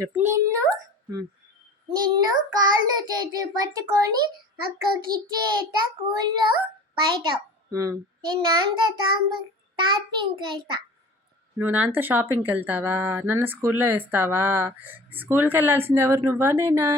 చెప్పు. నిన్ను ఉమ్. నిన్ను కాళ్ళు చేతులు పట్టుకొని అక్కకి స్కూల్లో బయట ఉమ్. నేను అంతా టాపింగ్కి వెళ్తా. నువ్వు నాతో షాపింగ్కి వెళ్తావా? నన్ను స్కూల్లో వేస్తావా? స్కూల్కి వెళ్ళాల్సింది ఎవరు, నువ్వా నేనా?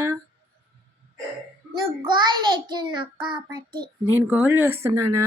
నువ్వు గోల్ వేస్తున్నావు కాబట్టి. నేను గోల్ చేస్తున్నానా?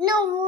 నువ్వు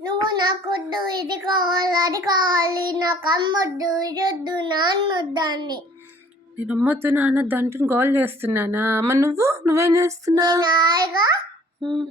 నువ్వు నాకొద్దు, ఇది కావాలి అది కావాలి, నాకు అమ్మొద్దు ఇదొద్దు నాన్నొద్దు అని. నేను అమ్మొద్దు నాన్నొద్దు అంటూ గోల్ చేస్తున్నానా? అమ్మ నువ్వేం చేస్తున్నావు? నాయగా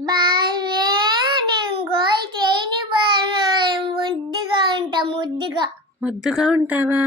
బాగా నేను గోల్ చేయని బాగా ముద్దుగా ఉంటా. ముద్దుగా ఉంటావా?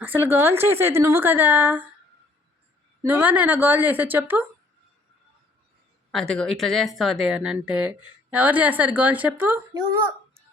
అసలు గోల్ చేసేది నువ్వు కదా. నువ్వా నేను గోల్ చేసేది చెప్పు. అదిగో ఇట్లా చేస్తావు అదే అని అంటే ఎవరు చేస్తారు గోల్ చెప్పు. నువ్వు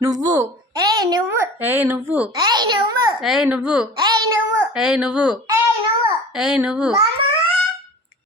నువ్వు ఏయ్ నువ్వు ఏయ్ నువ్వు ఏయ్ నువ్వు ఏయ్ నువ్వు ఏయ్ నువ్వు ఏయ్ నువ్వు ఏయ్ నువ్వు ఏయ్ నువ్వు